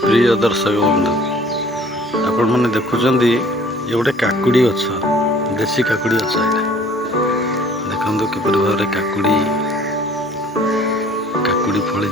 प्रिय दर्शक बंधु आपण मैंने देखुं ये गोटे काकुड़ी गछ देसी काकुड़ी गछ ये देखो किपर भाव काकुड़ी काकुड़ी फली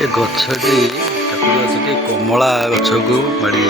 ये गछटी काकुड़ी गछटी कमला गछ को माड़ी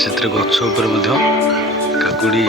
से गछ उपर काकुड़ी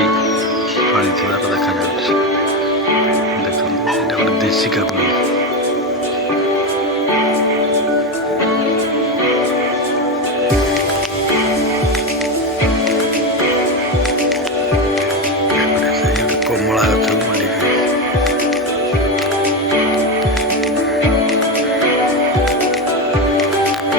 फली देखा देखो गोटे देसी काकुड़ी।